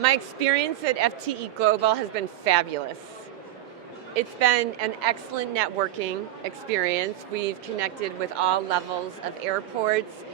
My experience at FTE Global has been fabulous. It's been an excellent networking experience. We've connected with all levels of airports.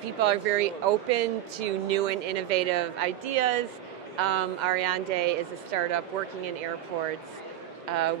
People are very open to new and innovative ideas. Ariande is a startup working in airports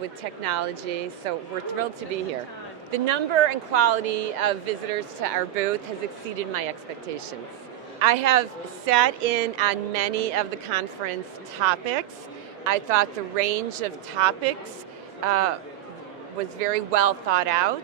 with technology, so we're thrilled to be here. The number and quality of visitors to our booth has exceeded my expectations. I have sat in on many of the conference topics. I thought the range of topics was very well thought out,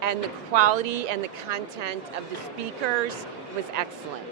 and the quality and the content of the speakers was excellent.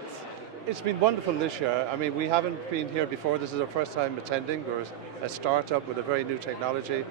It's been wonderful this year. I mean, we haven't been here before. This is our first time attending. We're a startup with a very new technology,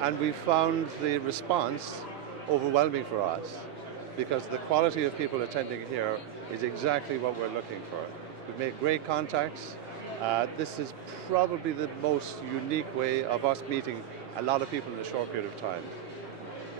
and we found the response overwhelming for us because the quality of people attending here is exactly what we're looking for. We've made great contacts. This is probably the most unique way of us meeting a lot of people in a short period of time.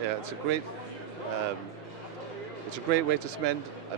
Yeah, it's a great way to spend a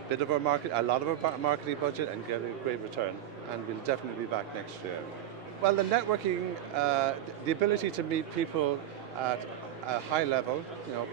lot of our marketing budget and get a great return. And we'll definitely be back next year. Well, the networking, the ability to meet people at a high level,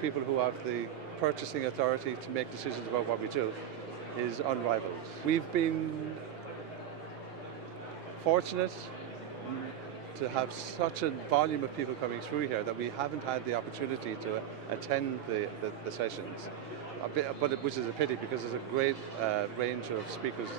people who have the purchasing authority to make decisions about what we do, is unrivaled. We've been fortunate to have such a volume of people coming through here that we haven't had the opportunity to attend the sessions, which is a pity because there's a great range of speakers.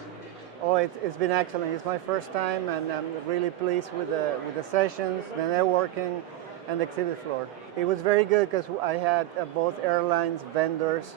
Oh, it's been excellent. It's my first time, and I'm really pleased with the sessions, the networking, and the exhibit floor. It was very good because I had both airlines, vendors,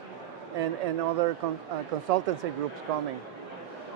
and other consultancy groups coming.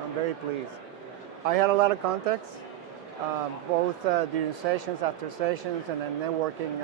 I'm very pleased. I had a lot of contacts, both during sessions, after sessions, and then networking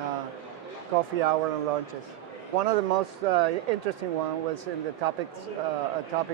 coffee hour and lunches. One of the most interesting one was in the topic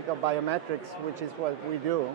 of biometrics, which is what we do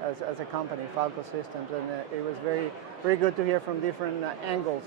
as a company, Falco Systems, and it was very, very good to hear from different angles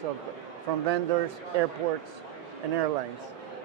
from vendors, airports, and airlines.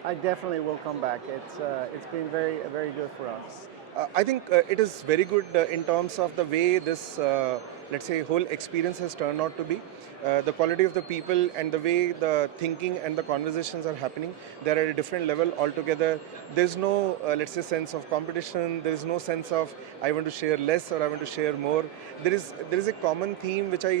I definitely will come back. It's been very, very good for us. I think it is very good in terms of the way this, let's say, whole experience has turned out to be. The quality of the people and the way the thinking and the conversations are happening, they're at a different level altogether. There's no, let's say, sense of competition. There's no sense of I want to share less or I want to share more. There is a common theme which I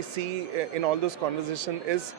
see in all those conversations is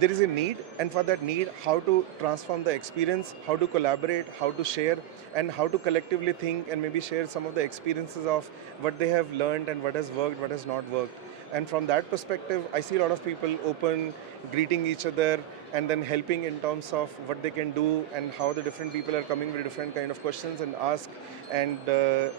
there is a need, and for that need, how to transform the experience, how to collaborate, how to share, and how to collectively think and maybe share some of the experiences of what they have learned and what has worked, what has not worked. And from that perspective, I see a lot of people open, greeting each other, and then helping in terms of what they can do and how the different people are coming with different kind of questions and ask. And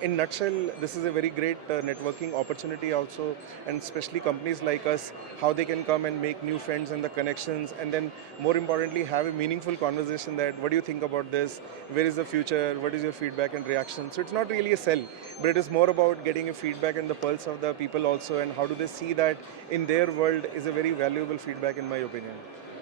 in nutshell, this is a very great networking opportunity also, and especially companies like us, how they can come and make new friends and the connections, and then more importantly, have a meaningful conversation that what do you think about this, where is the future, what is your feedback and reaction. So it's not really a sell, but it is more about getting a feedback and the pulse of the people also, and how do they see that in their world is a very valuable feedback in my opinion.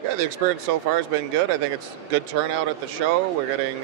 Yeah, the experience so far has been good. I think it's good turnout at the show. We're getting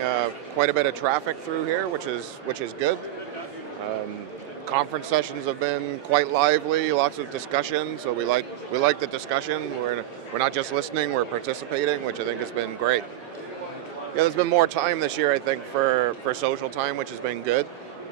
quite a bit of traffic through here, which is good. Conference sessions have been quite lively, lots of discussion. So we like the discussion. We're not just listening, we're participating, which I think has been great. Yeah, there's been more time this year, I think, for social time, which has been good.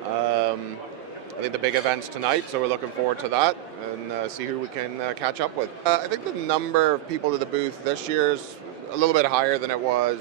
I think the big event's tonight, so we're looking forward to that and see who we can catch up with. I think the number of people to the booth this year is a little bit higher than it was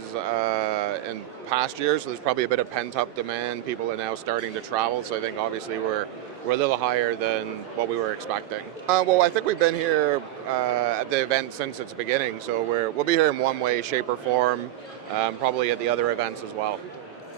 in past years, so there's probably a bit of pent-up demand. People are now starting to travel, so I think obviously we're a little higher than what we were expecting. Well, I think we've been here at the event since its beginning, so we'll be here in one way, shape, or form, probably at the other events as well.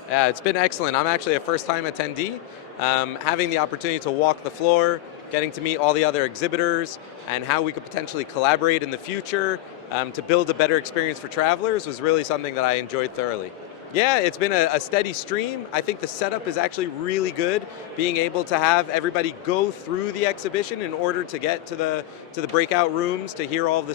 Yeah, it's been excellent. I'm actually a first-time attendee. Having the opportunity to walk the floor, getting to meet all the other exhibitors, and how we could potentially collaborate in the future to build a better experience for travelers was really something that I enjoyed thoroughly. Yeah, it's been a steady stream. I think the setup is actually really good, being able to have everybody go through the exhibition in order to get to the breakout rooms to hear all of the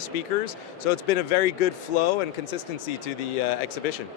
speakers. So it's been a very good flow and consistency to the exhibition.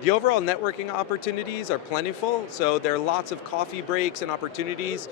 The overall networking opportunities are plentiful, so there are lots of coffee breaks and opportunities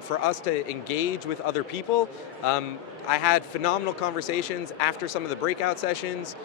for us to engage with other people. I had phenomenal conversations after some of the breakout sessions,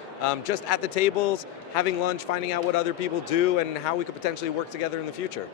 just at the tables, having lunch, finding out what other people do and how we could potentially work together in the future.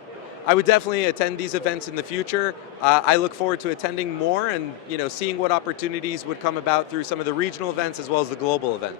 I would definitely attend these events in the future. I look forward to attending more and seeing what opportunities would come about through some of the regional events as well as the global event.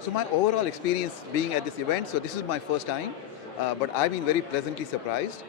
So my overall experience being at this event, so this is my first time, but I've been very pleasantly surprised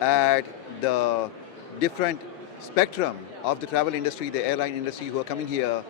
at the different spectrum of the travel industry, the airline industry who are coming here,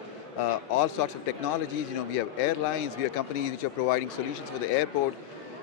all sorts of technologies. We have airlines, we have companies which are providing solutions for the airport.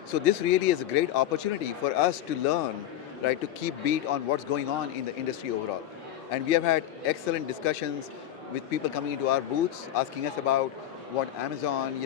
So this really is a great opportunity for us to learn, right, to keep beat on what's going on in the industry overall. And we have had excellent discussions with people coming into our booths, asking us about what Amazon,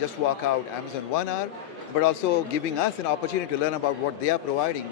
just walk out Amazon 1 hour, but also giving us an opportunity to learn about what they are providing.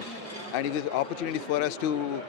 And it is opportunities for us to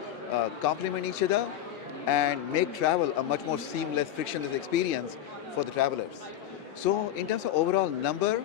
complement each other and make travel a much more seamless, frictionless experience for the travelers. So in terms of overall number,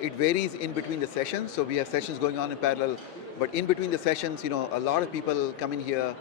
it varies in between the sessions. So we have sessions going on in parallel, but in between the sessions, a lot of people come in here,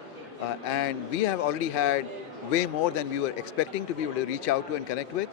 and we have already had way more than we were expecting to be able to reach out to and connect with.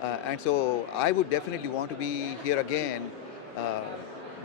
And so I would definitely want to be here again,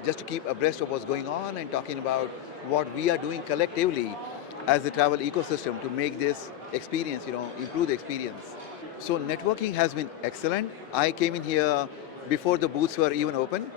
just to keep abreast of what's going on and talking about what we are doing collectively as a travel ecosystem to make this experience, improve the experience. So networking has been excellent. I came in here before the booths were even open,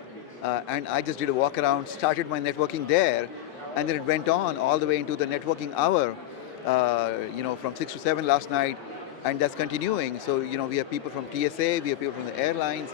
and I just did a walk around, started my networking there, and then it went on all the way into the networking hour, from 6 to 7 last night, and that's continuing. So, we have people from TSA, we have people from the airlines.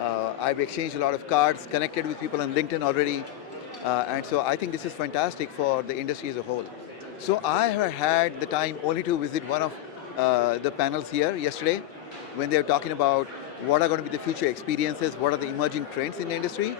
I've exchanged a lot of cards, connected with people on LinkedIn already, and so I think this is fantastic for the industry as a whole. So I have had the time only to visit one of the panels here yesterday, when they were talking about what are going to be the future experiences, what are the emerging trends in the industry.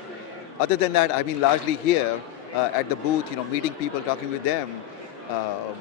Other than that, I've been largely here at the booth, meeting people, talking with them.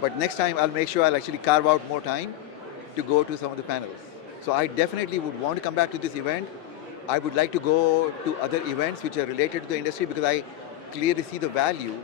But next time I'll make sure I'll actually carve out more time to go to some of the panels. So I definitely would want to come back to this event. I would like to go to other events which are related to the industry, because I clearly see the value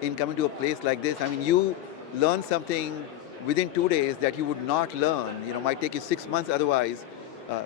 in coming to a place like this. I mean, you learn something within 2 days that you would not learn, might take you 6 months otherwise,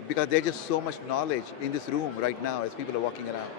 because there's just so much knowledge in this room right now as people are walking around.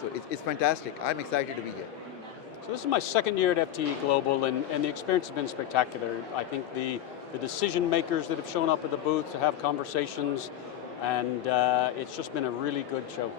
So it's fantastic. I'm excited to be here. So this is my second year at FTE Global, and the experience has been spectacular. I think the decision makers that have shown up at the booth to have conversations, and it's just been a really good show.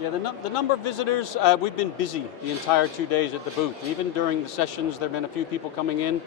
Yeah, the number of visitors, we've been busy the entire 2 days at the booth. Even during the sessions, there have been a few people coming in.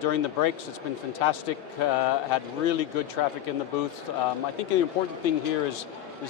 During the breaks, it's been fantastic. Had really good traffic in the booth. I think the important thing here is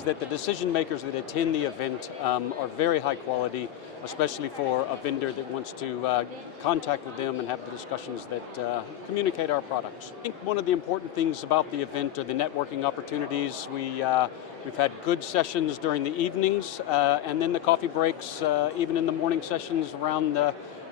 that the decision makers that attend the event are very high quality, especially for a vendor that wants to contact with them and have the discussions that communicate our products. I think one of the important things about the event are the networking opportunities. We've had good sessions during the evenings, and then the coffee breaks, even in the morning sessions around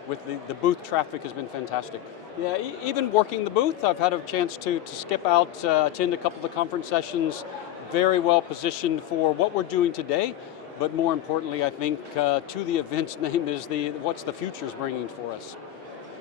with the booth traffic has been fantastic. Yeah, even working the booth, I've had a chance to skip out, attend a couple of the conference sessions, very well positioned for what we're doing today, but more importantly, I think, to the event's name is what's the future's bringing for us.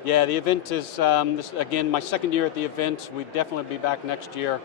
Yeah, the event is, this, again, my second year at the event. We'd definitely be back next year.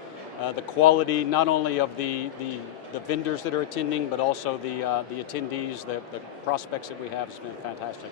The quality, not only of the vendors that are attending, but also the attendees, the prospects that we have has been fantastic.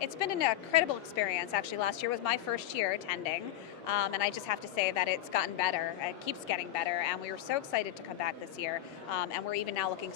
It's been an incredible experience. Actually, last year was my first year attending, and I just have to say that it's gotten better. It keeps getting better, and we were so excited to come back this year, and we're even now looking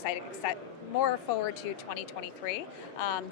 more forward to 2023.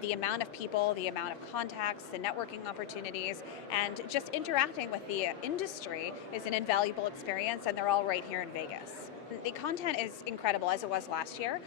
The amount of people, the amount of contacts, the networking opportunities, and just interacting with the industry is an invaluable experience, and they're all right here in Vegas. The content is incredible, as it was last year.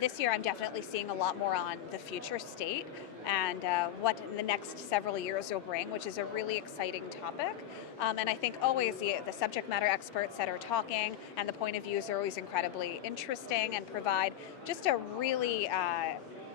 This year I'm definitely seeing a lot more on the future state and what the next several years will bring, which is a really exciting topic. And I think always the subject matter experts that are talking and the point of views are always incredibly interesting and provide just a really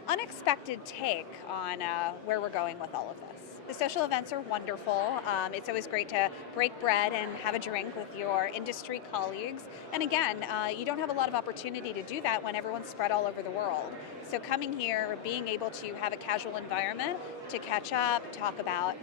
unexpected take on where we're going with all of this. The social events are wonderful. It's always great to break bread and have a drink with your industry colleagues. And again, you don't have a lot of opportunity to do that when everyone's spread all over the world. So coming here, being able to have a casual environment to catch up, talk about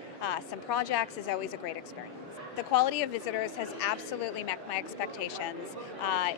some projects is always a great experience. The quality of visitors has absolutely met my expectations.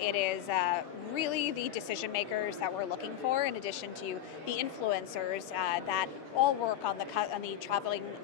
It is really the decision makers that we're looking for, in addition to the influencers that all work on the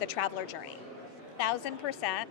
traveler journey. 1,000%.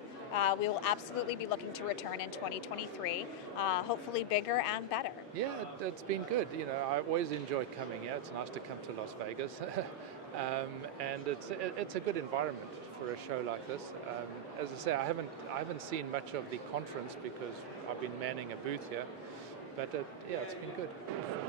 We will absolutely be looking to return in 2023, hopefully bigger and better. Yeah, it's been good. You know, I always enjoy coming here. It's nice to come to Las Vegas, and it's a good environment for a show like this. As I say, I haven't seen much of the conference because I've been manning a booth here, but yeah, it's been good.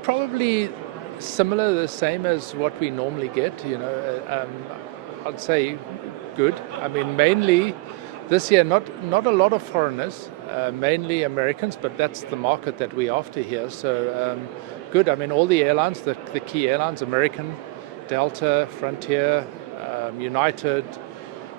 Probably similar, the same as what we normally get. You know, I'd say good. I mean, mainly. This year, not a lot of foreigners, mainly Americans, but that's the market that we're after here. So good. I mean, all the airlines, the key airlines, American, Delta, Frontier, United,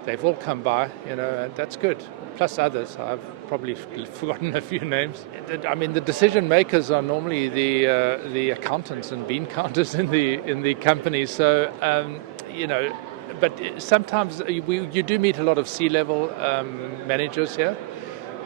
they've all come by, you know, and that's good. Plus others. I've probably forgotten a few names. I mean, the decision makers are normally the accountants and bean counters in the companies. So you know. But sometimes you do meet a lot of C-level managers here,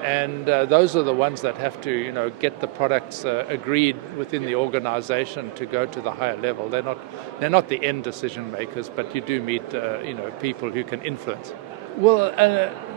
and those are the ones that have to, you know, get the products agreed within the organization to go to the higher level. They're not the end decision makers, but you do meet, you know, people who can influence. Well,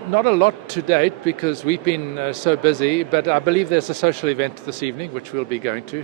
not a lot to date because we've been so busy, but I believe there's a social event this evening which we'll be going to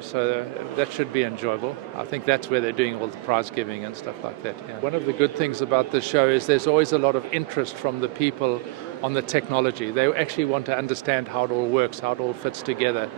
so that should be enjoyable. I think that's where they're doing all the prize giving and stuff like that. Yeah. One of the good things about the show is there's always a lot of interest from the people on the technology. They actually want to understand how it all works, how it all fits together.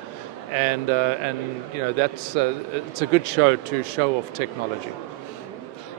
And you know, it's a good show to show off technology.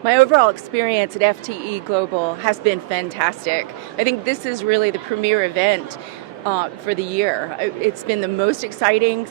My overall experience at FTE Global has been fantastic. I think this is really the premier event for the year. It's been the most exciting,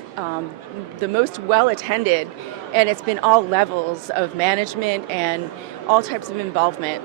the most well attended, and it's been all levels of management and all types of involvement.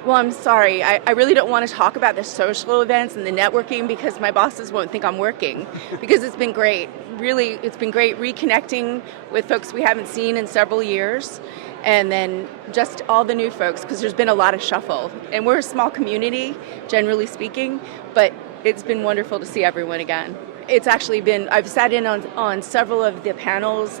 Well, I'm sorry, I really don't want to talk about the social events and the networking because my bosses won't think I'm working, because it's been great. Really, it's been great reconnecting with folks we haven't seen in several years, and then just all the new folks, because there's been a lot of shuffle. And we're a small community, generally speaking, but it's been wonderful to see everyone again. It's actually been, I've sat in on several of the panels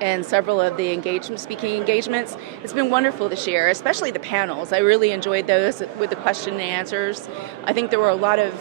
and several of the speaking engagements. It's been wonderful this year, especially the panels. I really enjoyed those with the question and answers. I think there were a lot of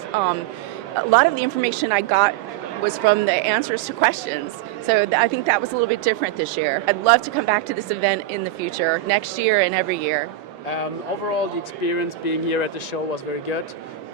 the information I got was from the answers to questions. So I think that was a little bit different this year. I'd love to come back to this event in the future, next year and every year. Overall, the experience being here at the show was very good.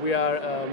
We are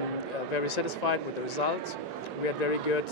very satisfied with the results. We had very good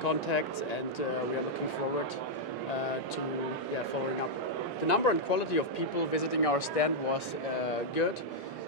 contacts, and we are looking forward to following up. The number and quality of people visiting our stand was good.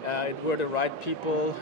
It were the right people,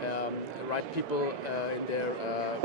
the right people in their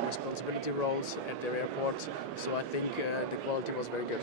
responsibility roles at their airports. So I think the quality was very good.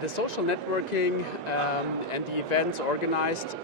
The social networking and the events organized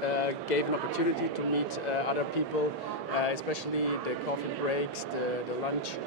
gave an opportunity to meet other people, especially the coffee breaks, the lunch,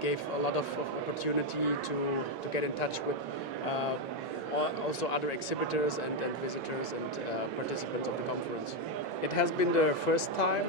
gave a lot of opportunity to get in touch with also other exhibitors and visitors and participants of the conference. It has been the first time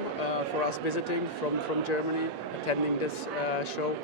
for us visiting from Germany, attending this show,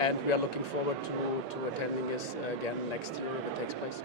and we are looking forward to attending this again next year if it takes place.